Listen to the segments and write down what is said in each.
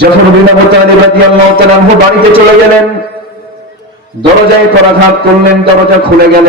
জাফর বিন আবু তালিব রাদিয়াল্লাহু তাআলা আনহু বাড়িতে চলে গেলেন, দরজায় করাঘাত করলেন, দরজা খুলে গেল।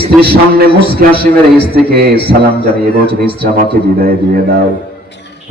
স্ত্রীর সামনে মুস্কি হাসি মেরে স্ত্রীকে সালাম জানিয়ে বলছেন, স্ত্রী আমাকে বিদায় দিয়ে দাও,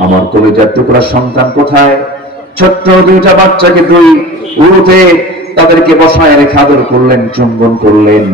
আমার কলিজার টুকরা সন্তান কোথায়? ছোট্ট দুইটা বাচ্চাকে দুই উরুতে তাদেরকে বসায় রেখে আদর করলেন, চুম্বন করলেন।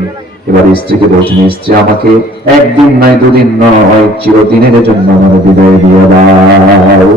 এবার স্ত্রীকে বলছেন, স্ত্রী আমাকে একদিন নয় দুদিন নয় চিরদিনের জন্য আমার বিদায় দিয়ে দাও,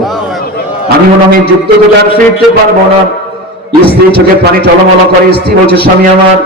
আমি মনে হয় যুদ্ধ তো আর ফিরতে পারবো না। স্ত্রী চোখে পানি টলমল করে। স্ত্রী বলছে, স্বামী আমার,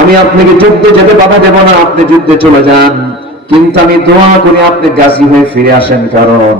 আমি আপনাকে যুদ্ধে যেতে বাধা দেব না, আপনি যুদ্ধে চলে যান, কিন্তু আমি দোয়া করি আপনি গাজী হয়ে ফিরে আসেন, কারণ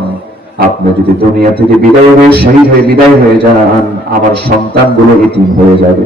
আপনি যদি দুনিয়া থেকে বিদায় হয়ে শহীদ হয়ে বিদায় হয়ে যান, আমার সন্তানগুলো এতিম হয়ে যাবে।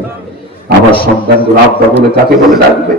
আমার সন্তানগুলো আব্বা বলে কাকে বলে ডাকবে?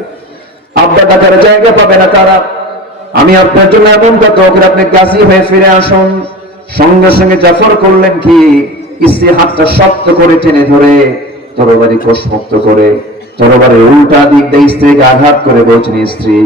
আব্বা ডাকার জায়গা পাবে না কারা? আমি আপনার জন্য এমন কথা করে আপনি গাজী হয়ে ফিরে আসুন। সঙ্গে সঙ্গে জাফর করলেন কি, স্ত্রী হাতটা শক্ত করে টেনে ধরে তরবারি কোষমুক্ত করে তরবারির উল্টা দিক দিয়ে স্ত্রীকে আঘাত করে বলছেন, স্ত্রী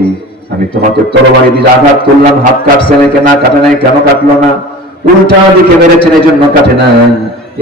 আমি তোমাকে তরবারি দিয়ে আঘাত করলাম, হাত কাটছে নাকি না কাটে নাই, কেন কাটলো না? উল্টা দিকে মেরেছেন এই জন্য কাটে নাই।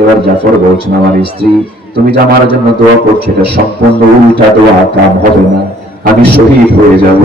এবার জাফর বলছেন, আমার স্ত্রী তুমি যে আমার জন্য দোয়া করছো এটা সম্পূর্ণ উল্টা দোয়া, কাম হবে না, আমি শহীদ হয়ে যাব।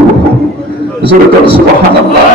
সুবহানাল্লাহ,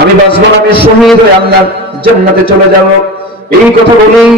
আমি বাঁচবো, আমি শহীদ হয়ে আল্লাহর জান্নাতে চলে যাব। এই কথা বলেই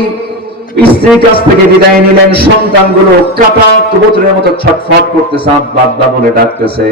স্ত্রীর কাছ থেকে বিদায় নিলেন। সন্তানগুলো কাটা কবুতরের মতো ছটফট করতেছে, আব্বা আব্বা বলে ডাকতেছে।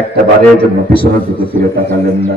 একটা বারের জন্য পিছনের দিকে ফিরে তাকালেন না।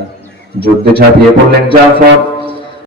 যুদ্ধে ঝাঁপিয়ে পড়লেন জাফর।